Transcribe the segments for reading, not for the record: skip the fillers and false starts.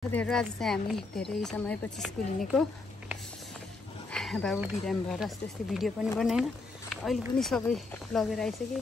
साथीहरु आज चाहिँ हामी धेरै समयपछि स्कुल हिँडेको बाबु बिरामी भएर त्यस्तै भिडियो पनि बनाएन। अहिले पनि सबै लगेर आइसके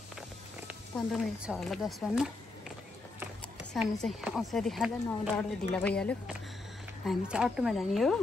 15 मिनेट छ होला 10 भन्न। सानो चाहिँ औषधि खाँदा नुहाउँदा अरू ढिला भइहाल्यो। हामी चाहिँ अटोमा जाने हो।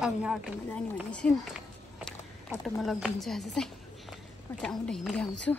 अघि अटोमा जाने भनेछन् अटोमा लगिदिन्छ आज चाहिँ। म चाहिँ आउँदा हिँड्दै आउँछु।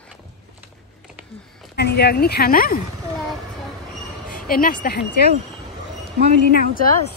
अनि अग्नि खाना ए नास्ता खान्छौ मम्मी लिन आउँछस्।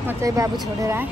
म चाहिँ बाबु छोडेर आएँ।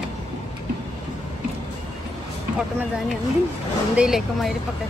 अटोमा जाने हिँड्दै ल्याएको मैले पक्कै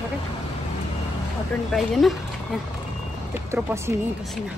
अटो नि पाइँदैन। त्यत्रो पसिना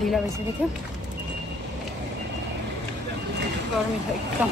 ढिला भइसकेको थियो। गर्मी छ एकदम।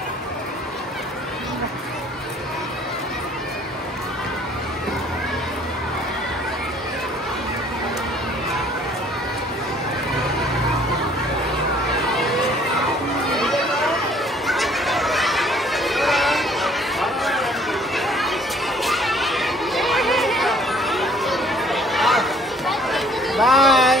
Bye.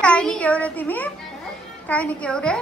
Kain ni kau re timi? Kain ni kau re?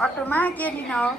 Auto ma ke ni na?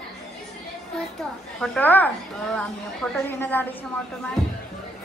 Foto. Foto? Oh, हामी फोटो लिन जाँदैछौँ अटोमा।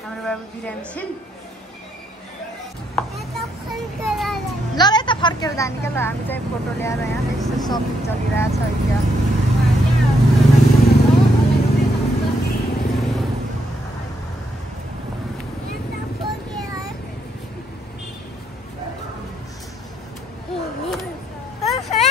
हाम्रो बाबु बिरामी छिन्। ल यता फर्केर जाने क्या ल। हामी चाहिँ फोटो ल्याएर यहाँ यस्तो सपिङ चलिरहेछ यहाँ।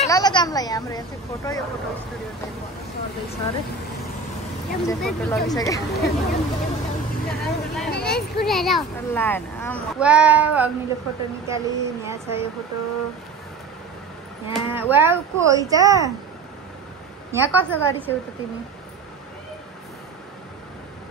ल जामला हाम्रो यहाँ चाहिँ फोटो यो फोटो स्टुडियो चाहिँ सर्दैछ अरे। फोटो लगिसक्यो। वाउ अग्निले फोटो निकालिन्। यहाँ छ यो फोटो। यहाँ वाउ को हो त? यहाँ कसो गरिस्यौ त तिमी?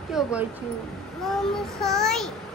के गर्छु?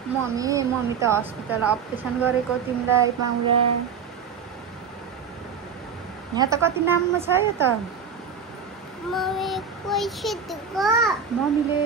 मम्मी त हस्पिटल अपरेसन गरेको तिमीलाई पाउँला। यहाँ त कति नाममा छ यो त? मम्मीले